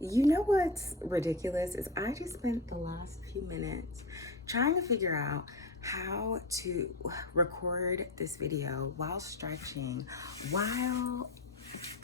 You know what's ridiculous is I just spent the last few minutes trying to figure out how to record this video while stretching, while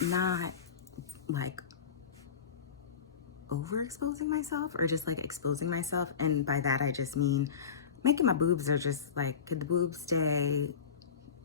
not like overexposing myself or just like exposing myself. And by that, I just mean making my boobs or just like, could the boobs stay,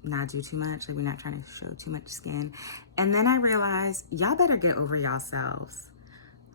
not do too much? Like, we're not trying to show too much skin. And then I realized y'all better get over yourselves.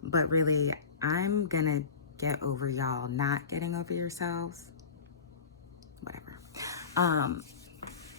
But really, I'm gonna get over y'all not getting over yourselves. Whatever.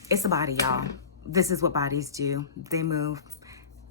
It's a body, y'all. This is what bodies do. They move.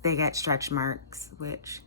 They get stretch marks, which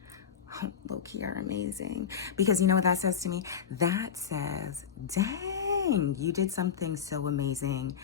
low-key are amazing. Because you know what that says to me? That says, dang, you did something so amazing.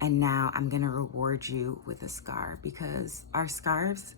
And now I'm gonna reward you with a scar, because our scars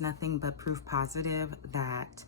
nothing but proof positive that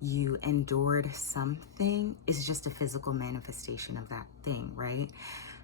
you endured something. Is just a physical manifestation of that thing, right?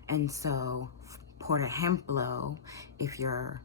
And so, por ejemplo, if you're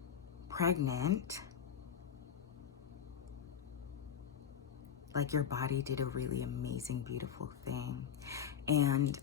pregnant, like, your body did a really amazing, beautiful thing. And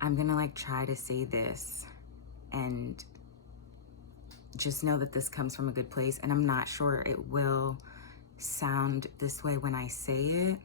I'm gonna like try to say this and just know that this comes from a good place, and I'm not sure it will sound this way when I say it,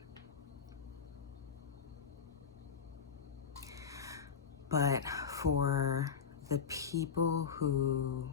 but for the people who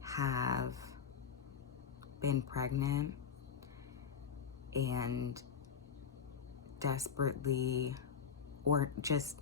have been pregnant and desperately, or just,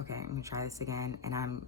okay, I'm gonna try this again, and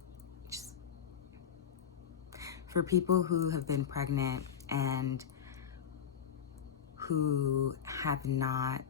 for people who have been pregnant and who have not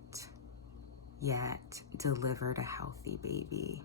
yet delivered a healthy baby,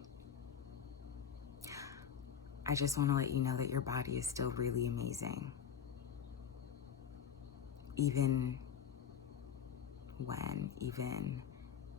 I just want to let you know that your body is still really amazing. Even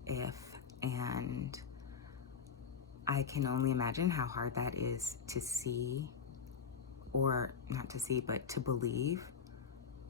if, and I can only imagine how hard that is to see, or not to see, but to believe,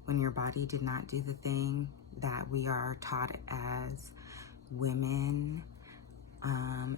when your body did not do the thing that we are taught as women,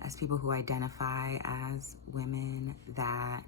as people who identify as women, that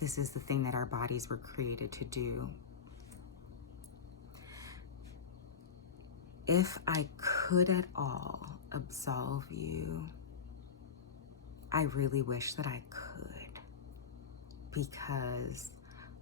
this is the thing that our bodies were created to do. If I could at all absolve you, I really wish that I could, because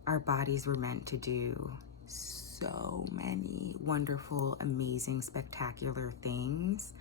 our bodies were meant to do so many wonderful, amazing, spectacular things.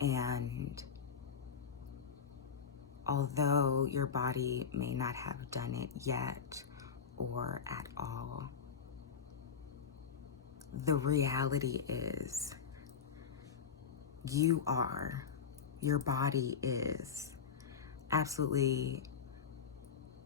And although your body may not have done it yet or at all, the reality is your body is absolutely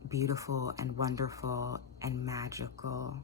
beautiful and wonderful and magical,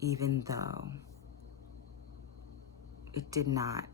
even though it did not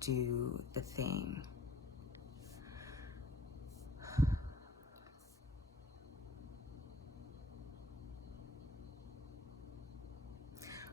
do the thing.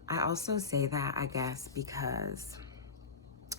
I also say that, I guess, because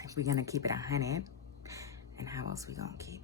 if we're gonna keep it 100, and how else we gonna keep it?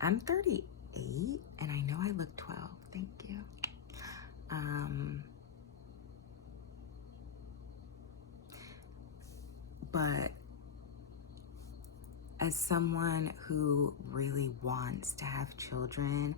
I'm 38, and I know I look 12. Thank you. But as someone who really wants to have children,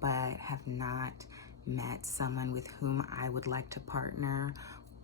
but have not met someone with whom I would like to partner,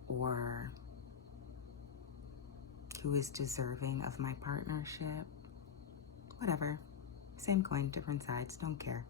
or who is deserving of my partnership, whatever, same coin, different sides, don't care.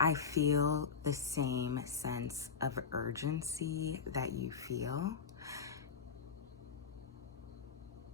I feel the same sense of urgency that you feel.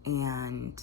And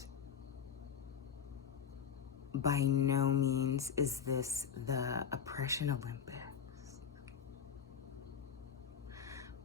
by no means is this the oppression Olympics.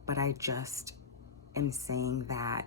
But I just am saying that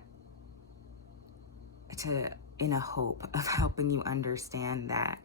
in a hope of helping you understand that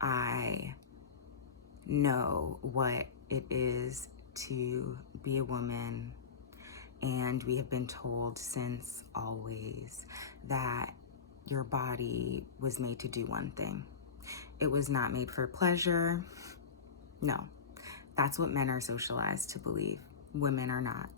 I know what it is to be a woman, and we have been told since always that your body was made to do one thing. It was not made for pleasure. No, that's what men are socialized to believe. Women are not.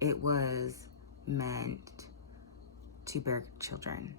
It was meant to bear children.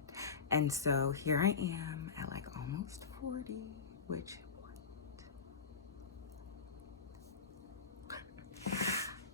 And so here I am at like almost 40, which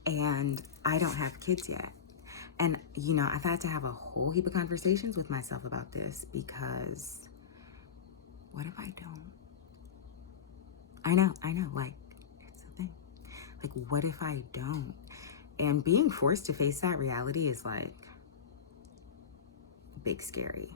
and I don't have kids yet. And, you know, I've had to have a whole heap of conversations with myself about this, because what if I don't? I know, like, it's the thing. Like, what if I don't? And being forced to face that reality is like big scary.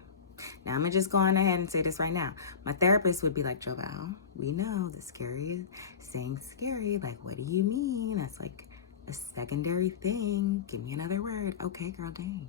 Now, I'm gonna just go on ahead and say this right now. My therapist would be like, Jovel, we know the scary is saying scary. Like, what do you mean? That's like a secondary thing. Give me another word. Okay, girl, dang.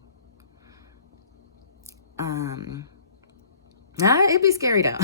It'd be scary though.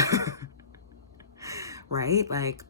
Right? Like,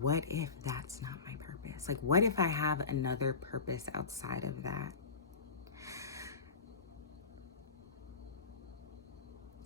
what if that's not my purpose? Like, what if I have another purpose outside of that?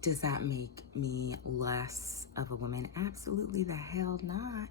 Does that make me less of a woman? Absolutely the hell not.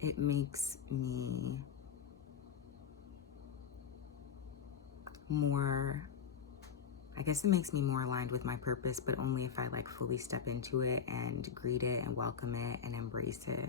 It makes me more, I guess it makes me more aligned with my purpose, but only if I like fully step into it and greet it and welcome it and embrace it.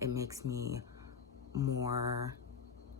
It makes me more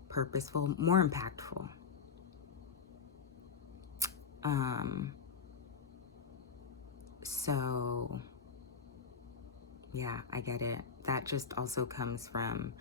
purposeful, more impactful. So yeah, I get it. That just also comes from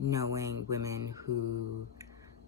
knowing women who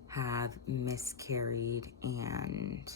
have miscarried and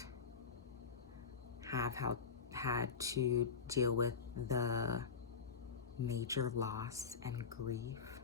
have had to deal with the major loss and grief,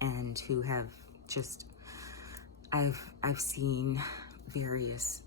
and who have just, I've seen various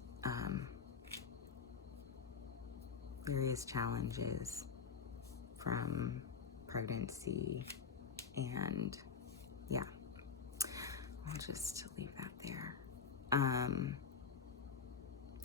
challenges from pregnancy, and yeah, I'll just leave that there.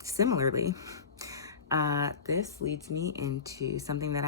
Similarly, this leads me into something that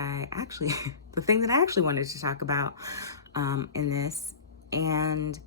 the thing that I actually wanted to talk about in this, and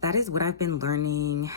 that is what I've been learning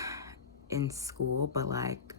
in school, but like,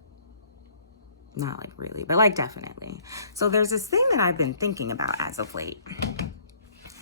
not like really, but like definitely. So there's this thing that I've been thinking about as of late,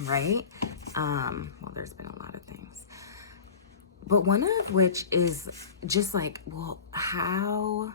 right? Well, there's been a lot of things, but one of which is just like, well, how,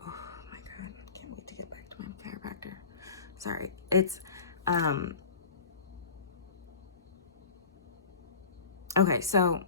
oh my God, I can't wait to get back to my chiropractor. Sorry. It's, okay, so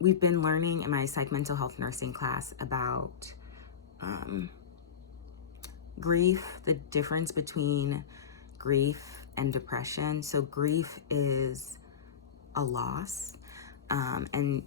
we've been learning in my psych mental health nursing class about grief, the difference between grief and depression. So grief is a loss, and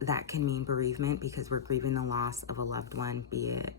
that can mean bereavement, because we're grieving the loss of a loved one, be it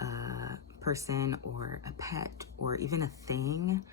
a person or a pet or even a thing,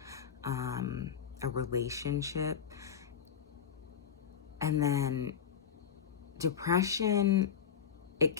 a relationship. And then depression, it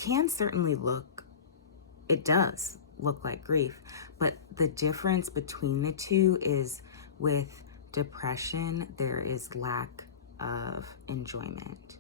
does look like grief, but the difference between the two is, with depression, there is lack of enjoyment.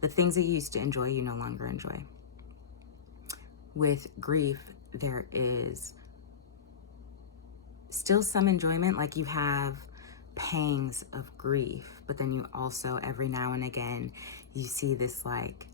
The things that you used to enjoy, you no longer enjoy. With grief, there is still some enjoyment, like you have pangs of grief, but then you also, every now and again, you see this like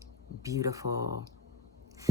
beautiful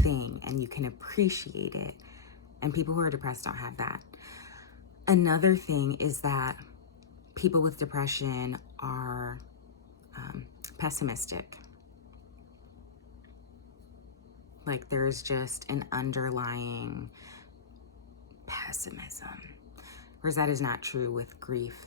thing and you can appreciate it. And people who are depressed don't have that. Another thing is that people with depression are pessimistic. Like, there's just an underlying pessimism, whereas that is not true with grief.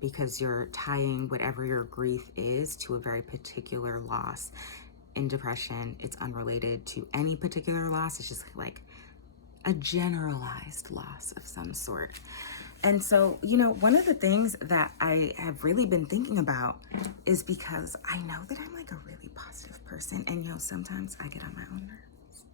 because you're tying whatever your grief is to a very particular loss. In depression, it's unrelated to any particular loss. It's just like a generalized loss of some sort. And so, you know, one of the things that I have really been thinking about is because I know that I'm like a really positive person, and, you know, sometimes I get on my own nerves.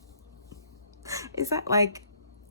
Is that like,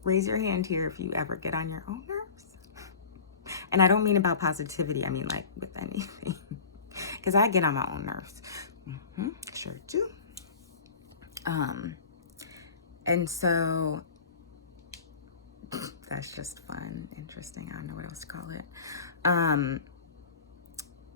raise your hand here if you ever get on your own nerves? And I don't mean about positivity, I mean like with anything. Because I get on my own nerves. Sure do. And so that's just fun, interesting. I don't know what else to call it.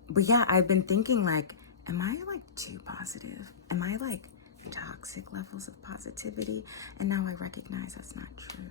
But yeah, I've been thinking like, am I like too positive? Am I like toxic levels of positivity? And now I recognize that's not true.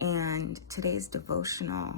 And today's devotional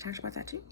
talks about that too.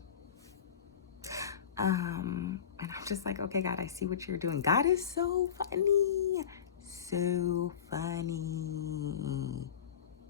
And I'm just like, okay, God, I see what you're doing. God is so funny. So funny.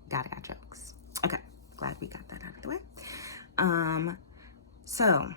God, I got jokes. Okay, glad we got that out of the way. So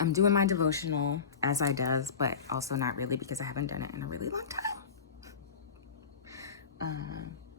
I'm doing my devotional as I does, but also not really, because I haven't done it in a really long time.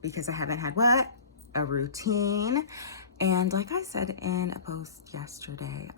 Because I haven't had what? A routine. And like I said in a post yesterday,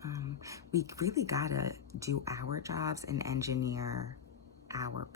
we really gotta do our jobs and engineer our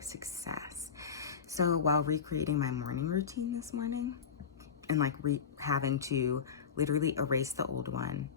success. So while recreating my morning routine this morning, and like having to literally erase the old one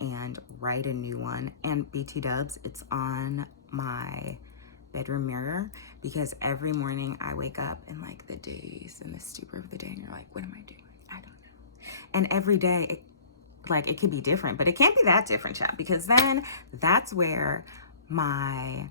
and write a new one, and BT dubs, it's on my bedroom mirror, because every morning I wake up and like the days and the stupor of the day, and you're like, what am I doing? I don't know. And every day, it could be different, but it can't be that different, child, because then that's where my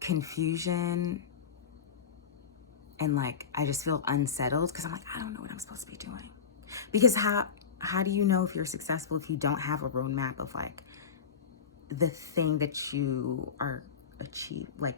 confusion and like I just feel unsettled, because I'm like, I don't know what I'm supposed to be doing. Because how do you know if you're successful if you don't have a roadmap of like the thing that you are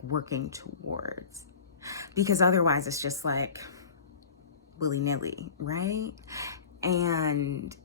working towards? Because otherwise it's just like willy-nilly, right? And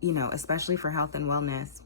you know, especially for health and wellness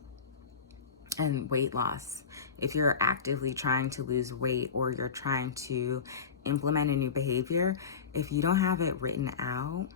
and weight loss, if you're actively trying to lose weight or you're trying to implement a new behavior, if you don't have it written out,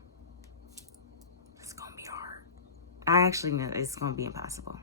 it's gonna be hard. I actually know it's gonna be impossible.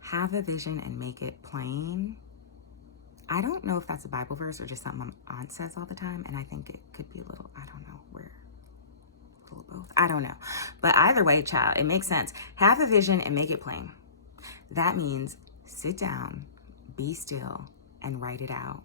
Have a vision and make it plain. I don't know if that's a Bible verse or just something my aunt says all the time, and I think it could be a little, I don't know where, a little both. I don't know. But either way, child, it makes sense. Have a vision and make it plain. That means sit down, be still, and write it out.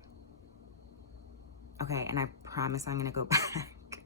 Okay, and I promise I'm gonna go back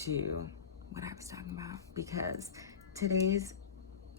to what I was talking about, because today's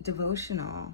devotional,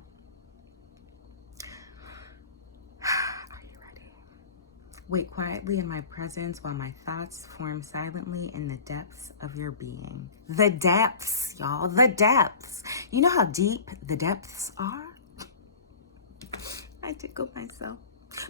are you ready? Wait quietly in my presence while my thoughts form silently in the depths of your being. The depths, y'all, the depths. You know how deep the depths are? I tickle myself.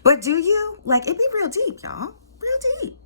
But do you? Like, it be real deep, y'all. Real deep.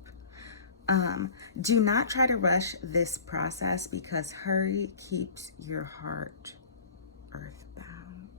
Do not try to rush this process, because hurry keeps your heart earthbound.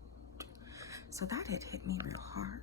So that had hit me real hard.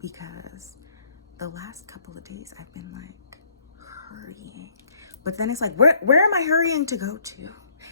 Because the last couple of days I've been like hurrying. But then it's like, where am I hurrying to go to?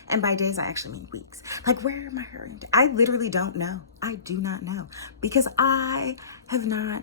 And by days, I actually mean weeks. Like, where am I hurrying to? I literally don't know. I do not know. Because I have not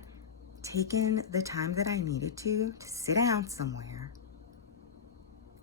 taken the time that I needed to sit down somewhere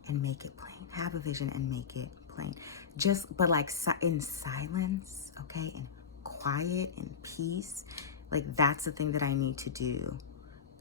and make it plain. Have a vision and make it plain. But like in silence, okay? In quiet, in peace. Like, that's the thing that I need to do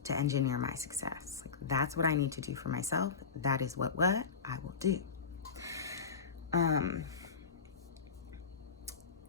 to engineer my success. Like, that's what I need to do for myself. That is what I will do.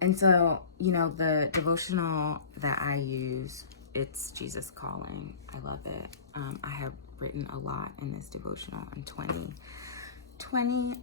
And so, you know, the devotional that I use, it's Jesus Calling. I love it. I have written a lot in this devotional in 2020.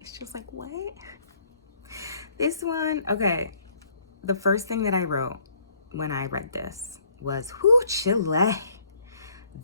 It's just like, what? This one, okay. The first thing that I wrote when I read this was, whoo, Chile.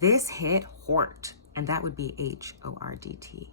This hit hort. And that would be H-O-R-D-T.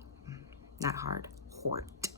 Not hard, hort.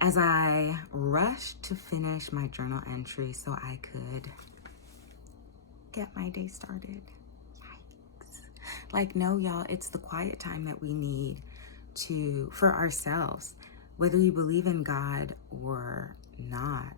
As I rushed to finish my journal entry so I could get my day started. Yikes. Like, no, y'all, it's the quiet time that we need for ourselves. Whether you believe in God or not,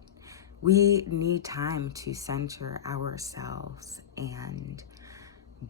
we need time to center ourselves and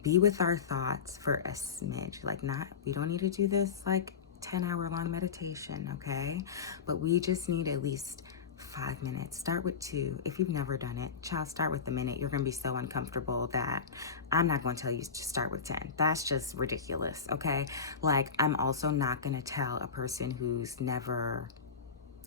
be with our thoughts for a smidge. Like, we don't need to do this like 10-hour long meditation, okay? But we just need at least 5 minutes. Start with 2. If you've never done it, child, start with a minute. You're gonna be so uncomfortable that I'm not gonna tell you to start with 10. That's just ridiculous, okay? Like, I'm also not gonna tell a person who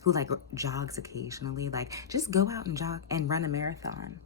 like jogs occasionally, like, just go out and jog and run a marathon.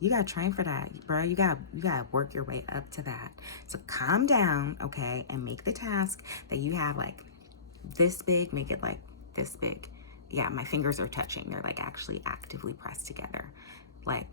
You gotta train for that, bro. You gotta work your way up to that. So calm down, okay, and make the task that you have like this big, make it like this big. Yeah, my fingers are touching. They're like actually actively pressed together, like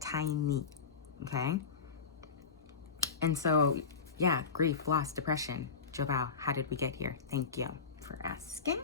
tiny, okay? And so, yeah, grief, loss, depression. Jobao, how did we get here? Thank you for asking.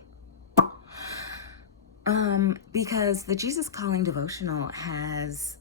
Because the Jesus Calling devotional has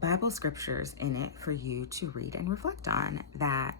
Bible scriptures in it for you to read and reflect on that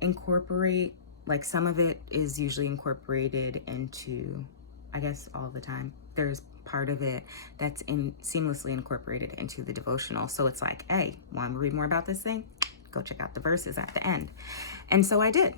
incorporate, like some of it is usually incorporated into, I guess all the time, there's part of it that's seamlessly incorporated into the devotional. So it's like, hey, want to read more about this thing? Go check out the verses at the end. And so I did.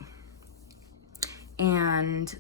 And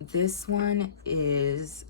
this one is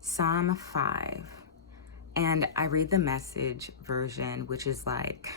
Psalm 5. And I read the Message version, which is like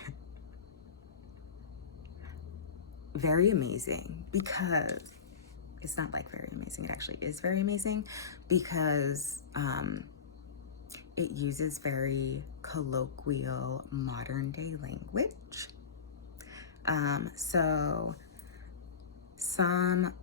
very amazing, because it's not like very amazing. It actually is very amazing because it uses very colloquial modern day language. So Psalm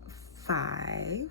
5,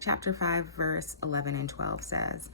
chapter 5, verse 11 and 12 says,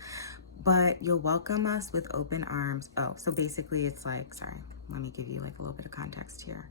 but you'll welcome us with open arms. Oh, so basically it's like, sorry, let me give you like a little bit of context here.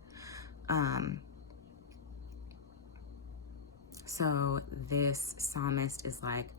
So this psalmist is like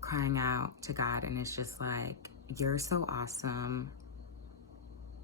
crying out to God, and it's just like, you're so awesome.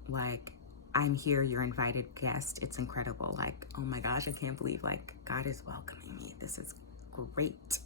Like, I'm here, your invited guest. It's incredible. Like, oh my gosh, I can't believe like God is welcoming me. This is great.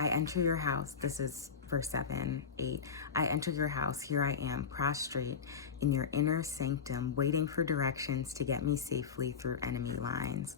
I enter your house. This is verse 7, 8. I enter your house. Here I am, prostrate in your inner sanctum, waiting for directions to get me safely through enemy lines.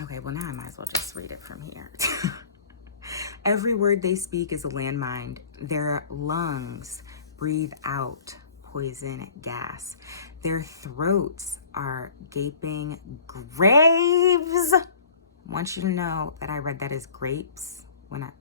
Okay, well now I might as well just read it from here. Every word they speak is a landmine. Their lungs breathe out poison gas. Their throats are gaping graves. I want you to know that I read that as grapes when and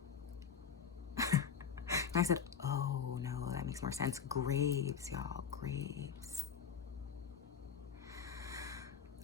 I said, oh no, that makes more sense. Graves, y'all, graves.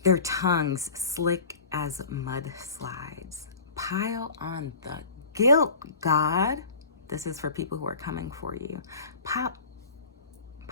Their tongues slick as mudslides. Pile on the guilt, God. This is for people who are coming for you. Pile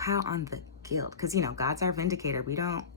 on the guilt, because you know God's our vindicator.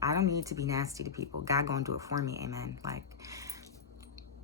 I don't need to be nasty to people. God gonna do it for me, amen. Like,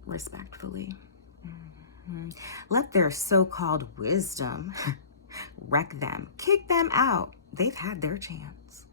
respectfully. Let their so-called wisdom wreck them, kick them out. They've had their chance.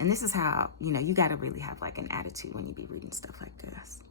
And this is how, you know, you got to really have like an attitude when you be reading stuff like this.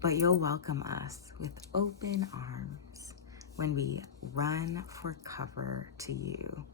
But you'll welcome us with open arms when we run for cover to you.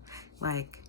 Like,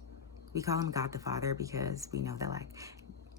we call him God the Father because we know that like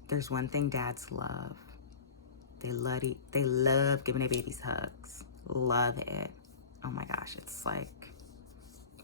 there's one thing dads love. They love giving their babies hugs. Love it. Oh my gosh, it's like,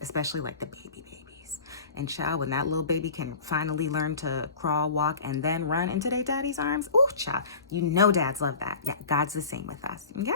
especially like the baby babies. And child, when that little baby can finally learn to crawl, walk, and then run into their daddy's arms, ooh, child, you know dads love that. Yeah, God's the same with us. Okay?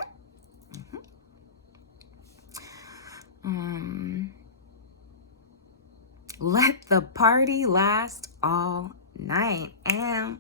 Let the party last all night. And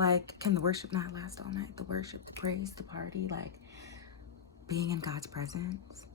Like, can the worship not last all night? The worship, the praise, the party, like being in God's presence.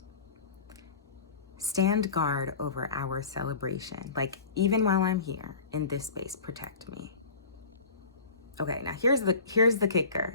Stand guard over our celebration. Like, even while I'm here in this space, protect me. Okay, now here's the kicker.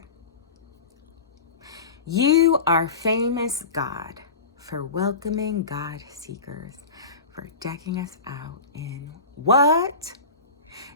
You are famous, God, for welcoming God seekers, for decking us out in what?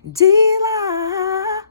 Delight.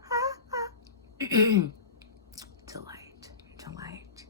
Delight.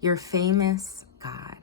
You're famous, God,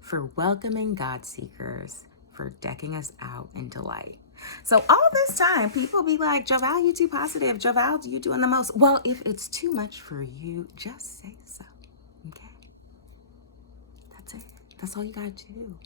for welcoming God seekers, for decking us out in delight. So all this time, people be like, Joval, you too positive. Joval, you doing the most. Well, if it's too much for you, just say so. Okay? That's it. That's all you gotta do.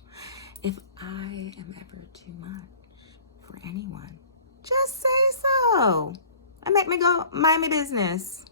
If I am ever too much for anyone, just say so. And make me go mind my business.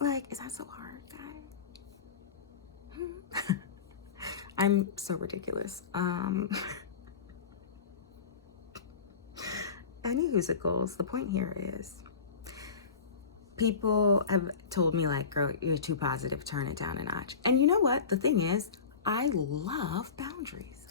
Like, is that so hard, guys? I'm so ridiculous. Any musicals, the point here is people have told me, like, girl, you're too positive, turn it down a notch. And you know what? The thing is, I love boundaries.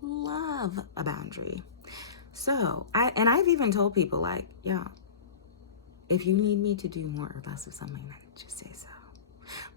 Love a boundary. So, I've even told people, like, yeah, if you need me to do more or less of something, then just say so.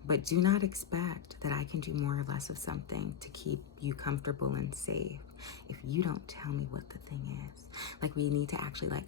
But do not expect that I can do more or less of something to keep you comfortable and safe if you don't tell me what the thing is. Like, we need to actually, like,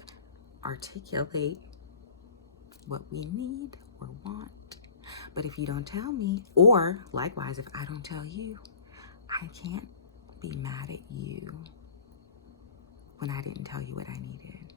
articulate what we need or want. But if you don't tell me, or likewise, if I don't tell you, I can't be mad at you when I didn't tell you what I needed.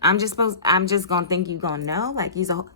I'm just gonna think you gonna know, like, use a whole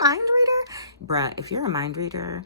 mind reader. Bruh, if you're a mind reader,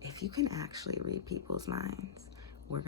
if you can actually read people's minds, we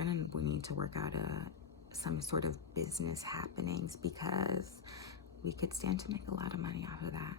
need to work out some sort of business happenings, because we could stand to make a lot of money off of that.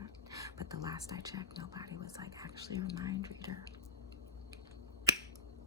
But the last I checked, nobody was, like, actually a mind reader.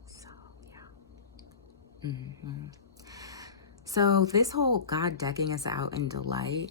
So, yeah. So this whole God decking us out in delight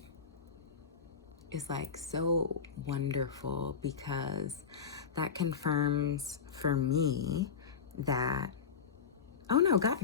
is, like, so wonderful, because that confirms for me that, oh no, God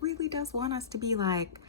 really does want us to be, like,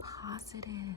positive.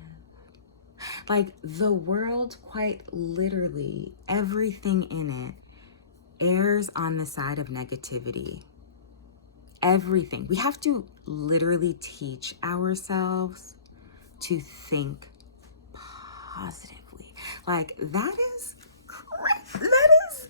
Like, the world, quite literally, everything in it errs on the side of negativity. Everything. We have to literally teach ourselves to think positively. Like, that is crazy. That is,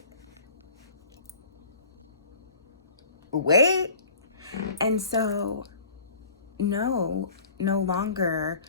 wait. And so, no longer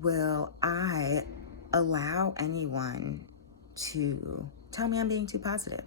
will I allow anyone to tell me I'm being too positive.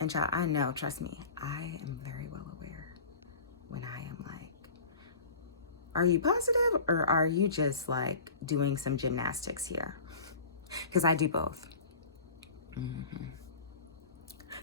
And child, I know, trust me, I am very well aware when I am like, are you positive, or are you just, like, doing some gymnastics here? Because I do both.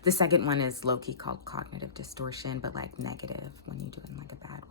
The second one is low-key called cognitive distortion, but, like, negative, when you do it in, like, a bad way.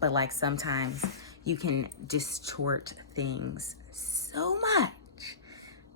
But, like, sometimes you can distort things so much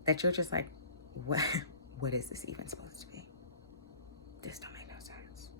that you're just like, what is this even supposed to be? This don't make no sense.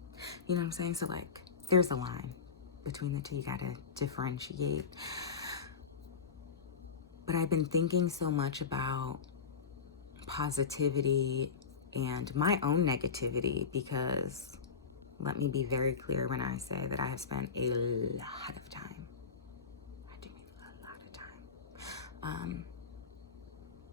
You know what I'm saying? So, like, there's a line between the two. You gotta differentiate. But I've been thinking so much about positivity and my own negativity, because let me be very clear when I say that I have spent a lot of time. I do mean a lot of time.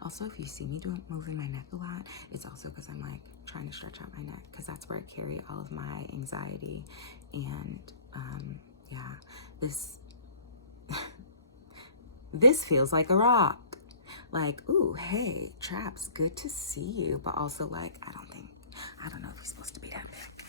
Also, if you see me moving my neck a lot, it's also because I'm, like, trying to stretch out my neck, because that's where I carry all of my anxiety. And yeah, this feels like a rock. Like, ooh, hey, Traps, good to see you. But also, like, I don't know if you're supposed to be that big.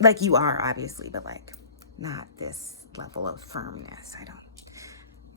Like, you are, obviously, but, like, not this level of firmness.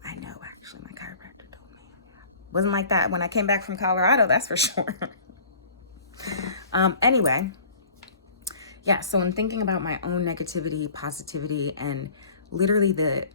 I know, actually, my chiropractor told me. Wasn't like that when I came back from Colorado, that's for sure. Anyway, yeah, so in thinking about my own negativity, positivity, and literally the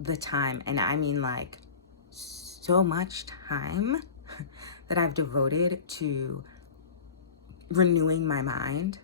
the time, and I mean like so much time that I've devoted to renewing my mind,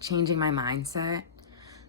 changing my mindset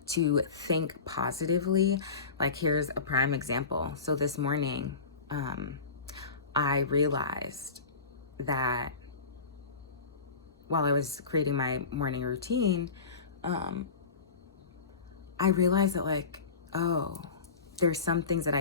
to think positively. Like, here's a prime example. So this morning, I realized that while I was creating my morning routine, I realized that, like, oh, there's some things that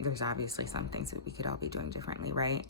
there's obviously some things that we could all be doing differently, right?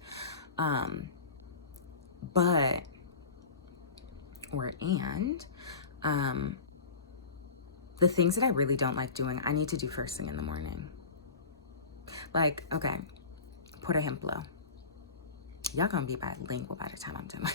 The things that I really don't like doing, I need to do first thing in the morning. Like, okay, por ejemplo, y'all gonna be bilingual by the time I'm done.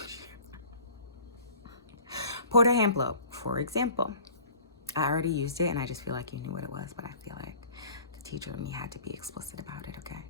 Por ejemplo, for example, I already used it and I just feel like you knew what it was, but I feel like the teacher and me had to be explicit about it, okay?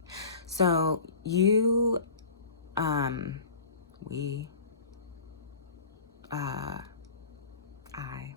So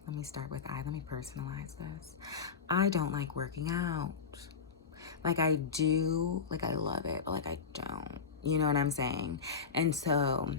let me start with let me personalize this. I don't like working out. Like, I do, like, I love it, but like, I don't, you know what I'm saying? And so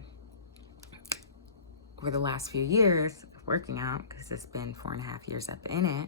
over the last few years of working out, because it's been 4.5 years I've been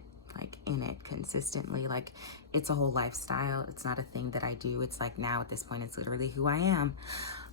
in it consistently, like, it's a whole lifestyle. It's not a thing that I do. It's like, now at this point, it's literally who I am.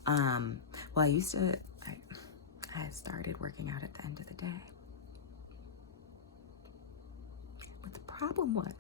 Well, I had started working out at the end of the day. But the problem was,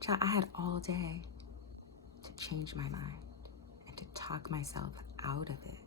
child, I had all day to change my mind and to talk myself out of it.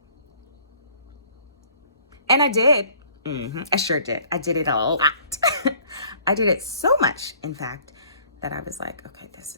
And I did. I sure did. I did it a lot. I did it so much, in fact, that I was like, okay, this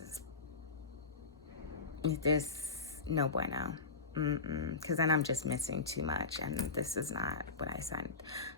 no bueno. Because then I'm just missing too much, and this is not what I signed.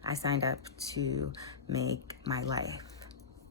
I signed up to make my life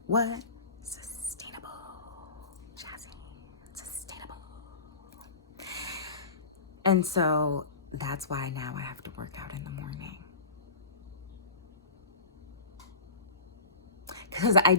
what? Sustainable. Jazzy. Sustainable. And so that's why now I have to work out in the morning. Because I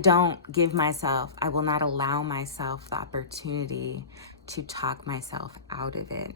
will not allow myself the opportunity to talk myself out of it.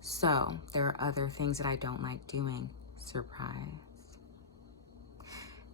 So there are other things that I don't like doing. Surprise.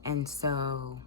And so,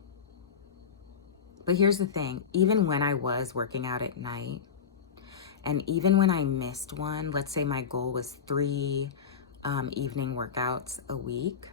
but here's the thing, even when I was working out at night, and even when I missed one, let's say my goal was 3 evening workouts a week.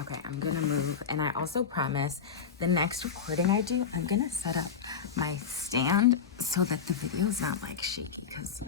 Okay, I'm gonna move, and I also promise the next recording I do, I'm gonna set up my stand so that the video's not like shaky, because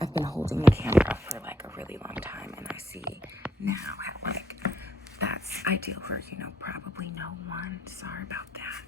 I've been holding the camera for like a really long time, and I see now how like that's ideal for, probably no one. Sorry about that.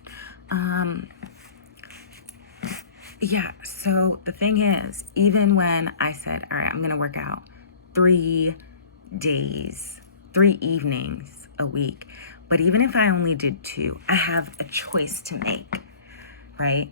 Yeah, so the thing is, even when I said, all right, I'm gonna work out 3 evenings a week, but even if I only did 2, I have a choice to make, right?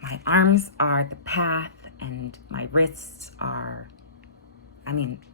My arms are the path, and my wrists are,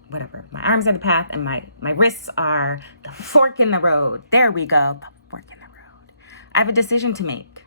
whatever. My arms are the path, and my wrists are the fork in the road. There we go, the fork in the road. I have a decision to make.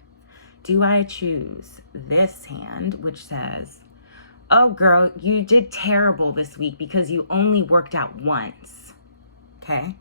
Do I choose this hand, which says, oh girl, you did terrible this week because you only worked out once, okay?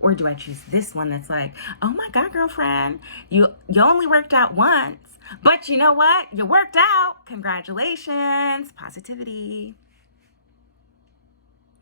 Or do I choose this one that's like, oh my God, girlfriend, you only worked out once, but you know what? You worked out. Congratulations. Positivity.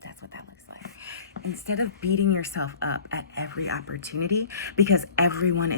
That's what that looks like. Instead of beating yourself up at every opportunity, because everyone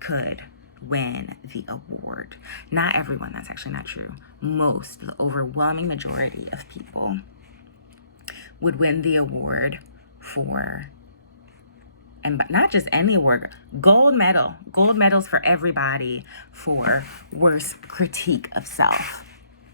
could win the award. Not everyone, that's actually not true. The overwhelming majority of people would win the award for, and not just any award, gold medals for everybody for worst critique of self,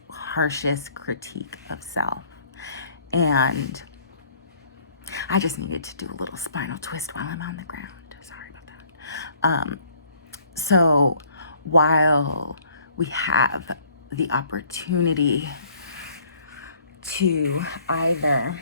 harshest critique of self. And I just needed to do a little spinal twist while I'm on the ground. Sorry about that. So while we have the opportunity to either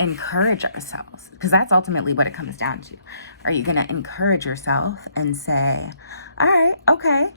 encourage ourselves? Because that's ultimately what it comes down to. Are you going to encourage yourself and say, all right, okay,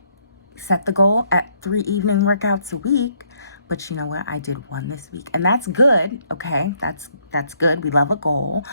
set the goal at 3 evening workouts a week, but you know what? I did 1 this week, and that's good. Okay, that's good. We love a goal.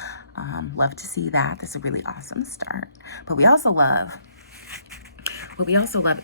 Love to see that. That's a really awesome start. But what we also love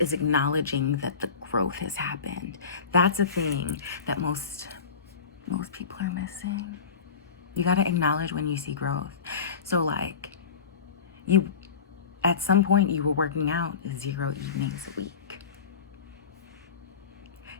is acknowledging that the growth has happened. That's a thing that most people are missing. You got to acknowledge when you see growth. So like, at some point you were working out 0 evenings a week.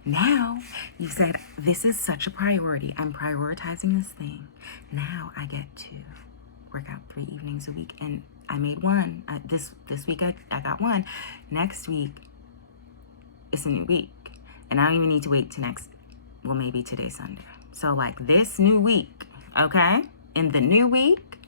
Now you said, this is such a priority. I'm prioritizing this thing. Now I get to work out 3 evenings a week, and I made 1. This week I got 1. Next week it's a new week, and I don't even need to wait till maybe today's Sunday. So like this new week, okay? In the new week,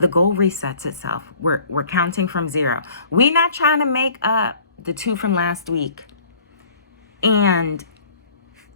the goal resets itself. We're counting from 0. We're not trying to make up the 2 from last week and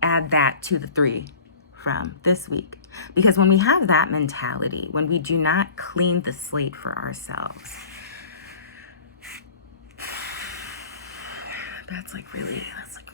add that to the 3 from this week. Because when we have that mentality, when we do not clean the slate for ourselves, that's like really not a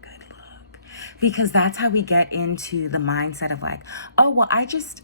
good look. Because that's how we get into the mindset of like, oh, well, I just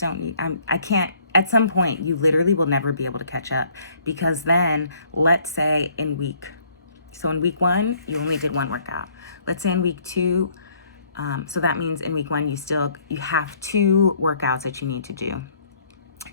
don't need, I can't. At some point, you literally will never be able to catch up. Because then, let's say in week 1, you only did 1 workout. Let's say in week 2, so that means in week 1, you have 2 workouts that you need to do.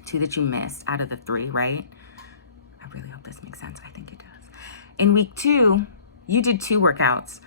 2 that you missed out of the 3, right? I really hope this makes sense. I think it does. In week 2, you did 2 workouts.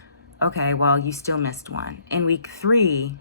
Okay, well, you still missed 1. In week 3,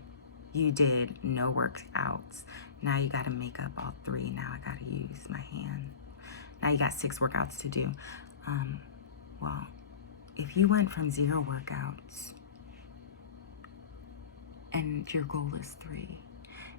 you did no workouts. Now you got to make up all 3. Now I got to use my hand. Now you got 6 workouts to do. Well, if you went from 0 workouts and your goal is 3,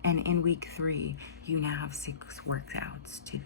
and in week 3, you now have 6 workouts to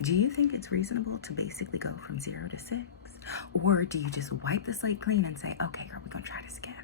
do you think it's reasonable to basically go from 0 to 6? Or do you just wipe the slate clean and say, okay, girl, we're going to try this again.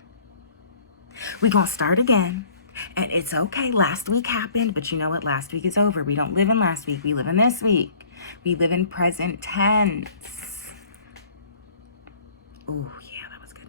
We're going to start again. And it's okay. Last week happened, but you know what? Last week is over. We don't live in last week. We live in this week. We live in present tense. Ooh, yeah, that was good.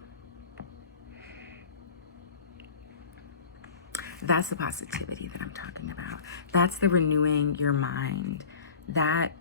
That's the positivity that I'm talking about. That's the renewing your mind. That's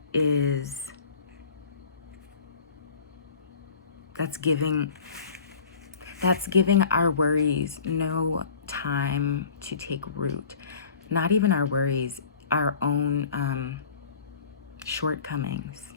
giving our worries no time to take root. Not even our worries, our own shortcomings.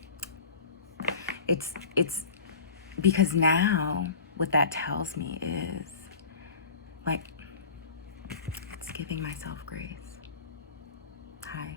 It's because now what that tells me is like, it's giving myself grace. Hi,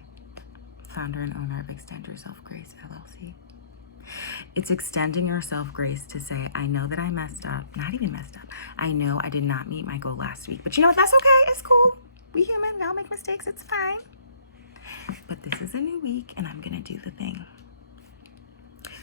founder and owner of Extend Yourself Grace LLC. It's extending yourself grace to say, I know that I messed up. Not even messed up. I know I did not meet my goal last week. But you know what? That's okay. It's cool. We human. We all make mistakes. It's fine. But this is a new week, and I'm going to do the thing.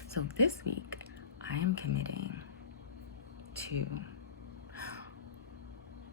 So this week, I am committing to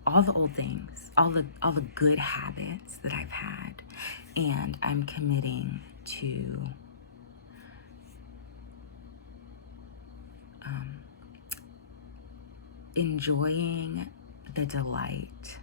all the old things, all the good habits that I've had. And I'm committing to enjoying the delight,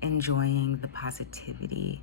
enjoying the positivity,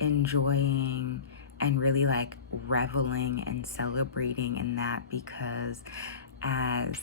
enjoying and really like reveling and celebrating in that, because as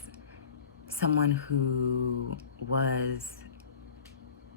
someone who was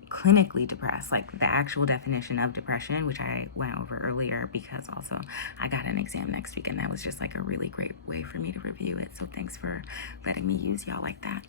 clinically depressed, like the actual definition of depression, which I went over earlier, because also I got an exam next week, and that was just like a really great way for me to review it. So thanks for letting me use y'all like that.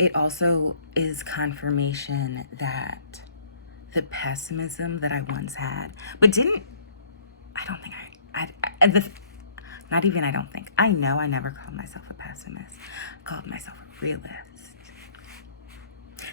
It also is confirmation that the pessimism that I once had, but I know I never called myself a pessimist. I called myself a realist.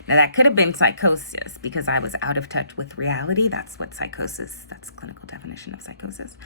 Now that could have been psychosis, because I was out of touch with reality. That's what psychosis, that's clinical definition of psychosis.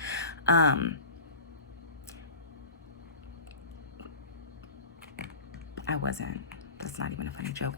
I wasn't. That's not even a funny joke.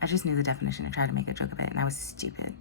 I just knew the definition and tried to make a joke of it, and I was stupid.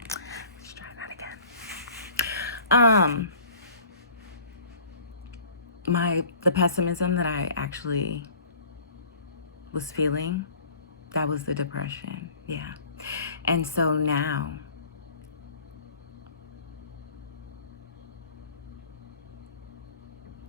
Let's try that again. The pessimism that I actually was feeling, that was the depression. Yeah. And so now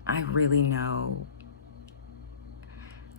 I really know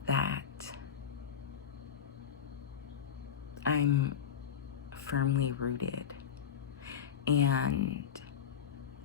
that I'm firmly rooted, and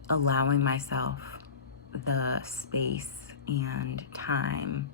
allowing myself the space and time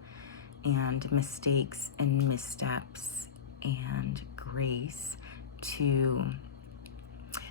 and mistakes and missteps and grace to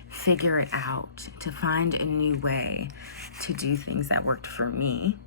figure it out, to find a new way to do things that worked for me.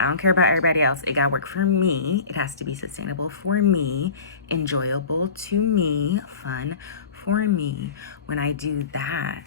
I don't care about everybody else. It gotta work for me. It has to be sustainable for me, enjoyable to me, fun for me. When I do that,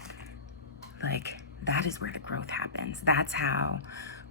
like, that is where the growth happens. That's how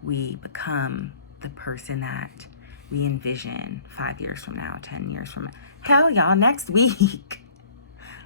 we become the person that we envision 5 years from now, 10 years from now. Hell, y'all, next week.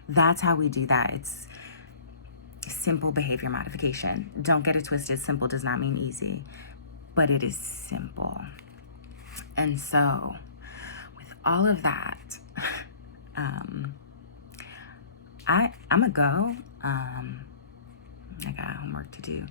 That's how we do that. It's simple behavior modification. Don't get it twisted. Simple does not mean easy, but it is simple. And so, with all of that, I'm gonna go. I got homework to do.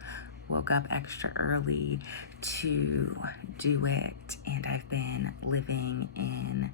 Woke up extra early to do it, and I've been living in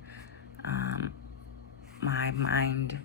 my mind,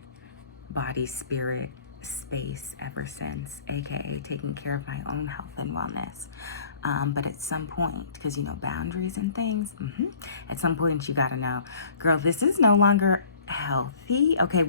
body, spirit space ever since, aka taking care of my own health and wellness. But at some point, because boundaries and things, at some point you gotta know, girl, this is no longer healthy. Okay,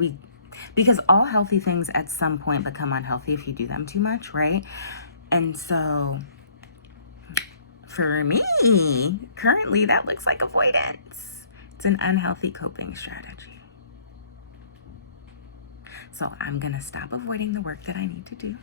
because all healthy things at some point become unhealthy if you do them too much, right? And so for me, currently, that looks like avoidance. It's an unhealthy coping strategy. So I'm gonna stop avoiding the work that I need to do,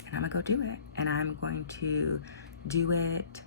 and I'm gonna go do it. And I'm going to do it,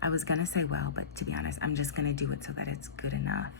I was gonna say well, but to be honest, I'm just gonna do it so that it's good enough,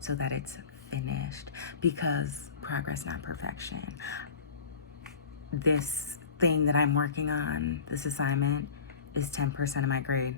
so that it's finished, because progress, not perfection. This thing that I'm working on, this assignment, is 10% of my grade.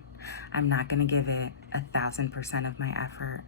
I'm not gonna give it 1,000% of my effort.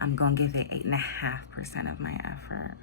I'm gonna give it 8.5% of my effort,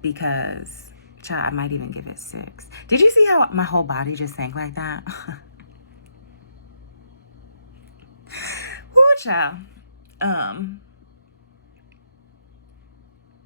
because child, I might even give it 6. Did you see how my whole body just sank like that? Woo, child.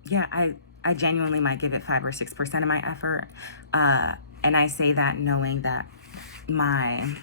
Yeah, I genuinely might give it 5 or 6% of my effort. And I say that knowing that my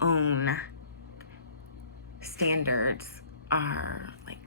own standards are like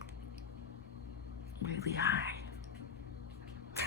really high.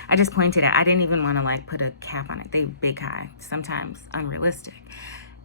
I just pointed out, I didn't even want to like put a cap on it. They big high, sometimes unrealistic.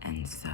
And so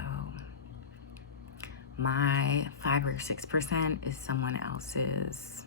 my 5 or 6% is someone else's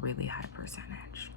really high percentage.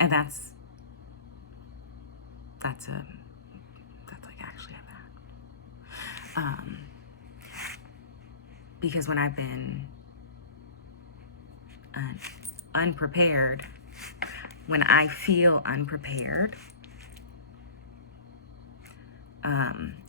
And that's like actually a bad. Because when I've been unprepared, when I feel unprepared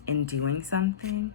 in doing something,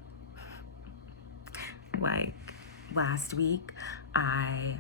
like last week, I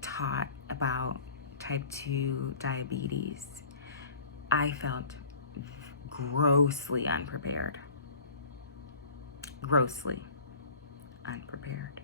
taught about type 2 diabetes. I felt grossly unprepared. Grossly unprepared.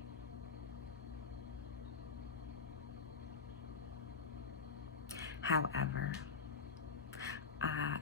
However,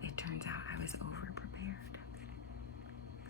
it turns out I was over-prepared.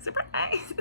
Surprise!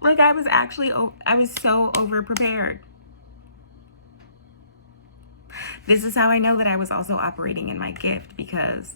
Like I was so over-prepared. This is how I know that I was also operating in my gift, because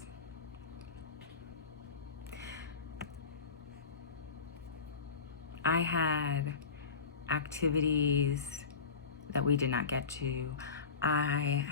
I had activities that we did not get to. I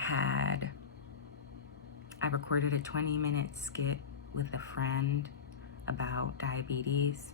recorded a 20-minute skit with a friend about diabetes.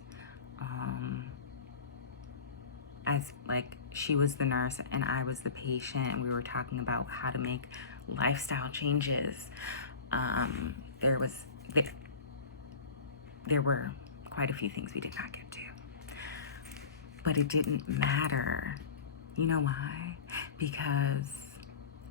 As like, she was the nurse and I was the patient, and we were talking about how to make lifestyle changes. There were quite a few things we did not get to, but it didn't matter. You know why? Because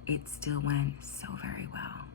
it still went so very well.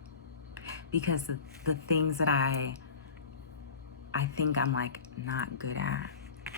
Because the things that I think I'm like not good at,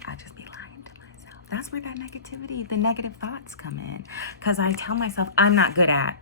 I just be lying to myself. That's where that negativity, the negative thoughts come in. Because I tell myself I'm not good at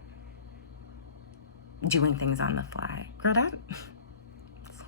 doing things on the fly. Girl, that's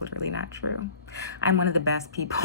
literally not true. I'm one of the best people.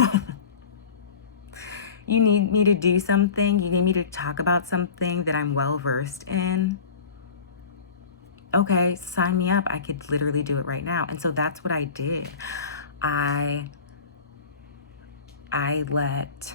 You need me to do something, you need me to talk about something that I'm well versed in. Okay, sign me up. I could literally do it right now. And so that's what I did. I let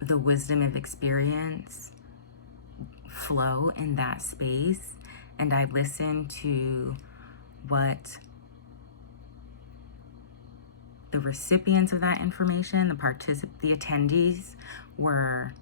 the wisdom of experience flow in that space, and I listened to what the recipients of that information, the attendees were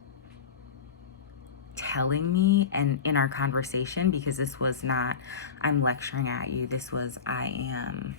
telling me, and in our conversation, because this was not, I'm lecturing at you, this was, I am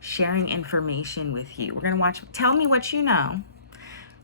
sharing information with you. We're gonna watch, tell me what you know.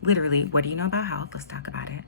Literally, what do you know about health? Let's talk about it.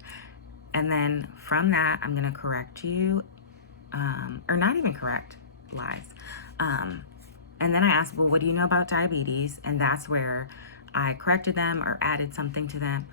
And then from that, I'm gonna correct you, or not even correct, lies. And then I asked, well, what do you know about diabetes? And that's where I corrected them or added something to them,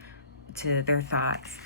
to their thoughts.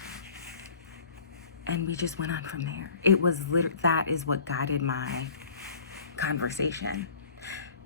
And we just went on from there. It was that is what guided my conversation.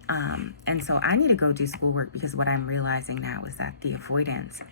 And so I need to go do schoolwork, because what I'm realizing now is that the avoidance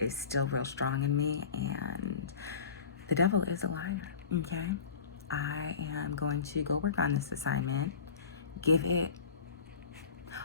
is still real strong in me, and the devil is a liar, okay? I am going to go work on this assignment, give it.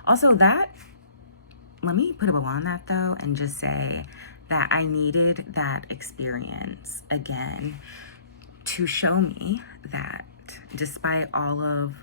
Also, let me put a bow on that though, and just say that I needed that experience again to show me that despite all of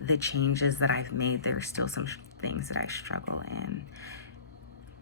the changes that I've made, there's still some things that I struggle in.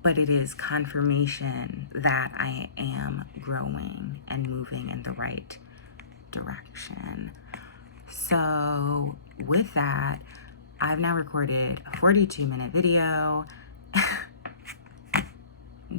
But it is confirmation that I am growing and moving in the right direction. So with that, I've now recorded a 42-minute video.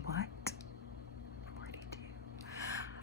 What? 42.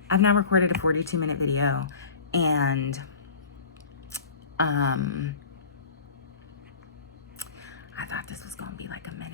I've now recorded a 42-minute video, and I thought this was gonna be like a minute.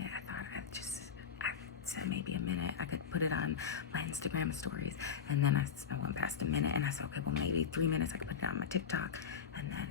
I said maybe a minute. I could put it on my Instagram stories, and then I went past a minute, and I said, okay, well, maybe 3 minutes. I could put it on my TikTok, and then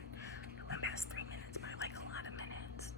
I went past 3 minutes by like a lot of minutes.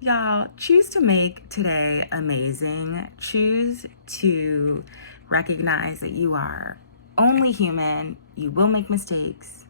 Y'all, choose to make today amazing. Choose to recognize that you are only human. You will make mistakes,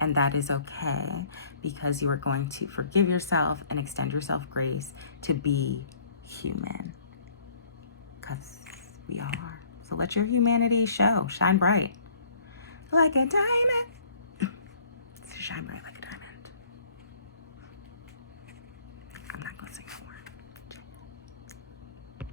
and that is okay, because you are going to forgive yourself and extend yourself grace to be human, because we all are. So let your humanity shine bright like a diamond. Shine bright like